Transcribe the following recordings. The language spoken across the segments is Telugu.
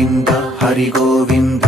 గోవింద హరి గోవింద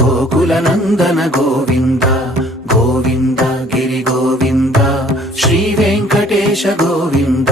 గోకులనందన గోవింద గోవింద గిరి గోవింద శ్రీ వెంకటేశ గోవింద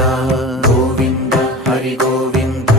గోవింద హరి గోవింద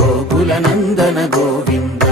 గోకులనందన గోవింద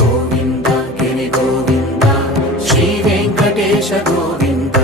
గోవింద గిరి గోవింద శ్రీ వెంకటేశ గోవింద.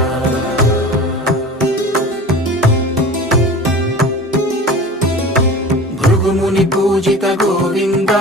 భృగుముని పూజిత గోవింద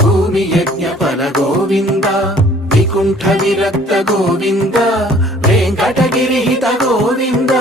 భూమి యజ్ఞ ఫల గోవింద వికుంఠ విరక్త గోవింద వెంకటగిరిహిత గోవింద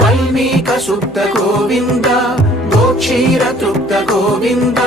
వల్మీక శుద్ధ గోవింద గోక్షీర తృప్త గోవింద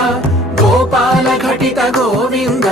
గోపాల ఘటిత గోవింద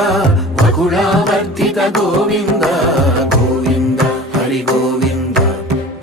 వకుళావర్ధిత గోవింద గోవింద హరి గోవింద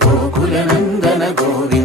గోకులనందన గోవింద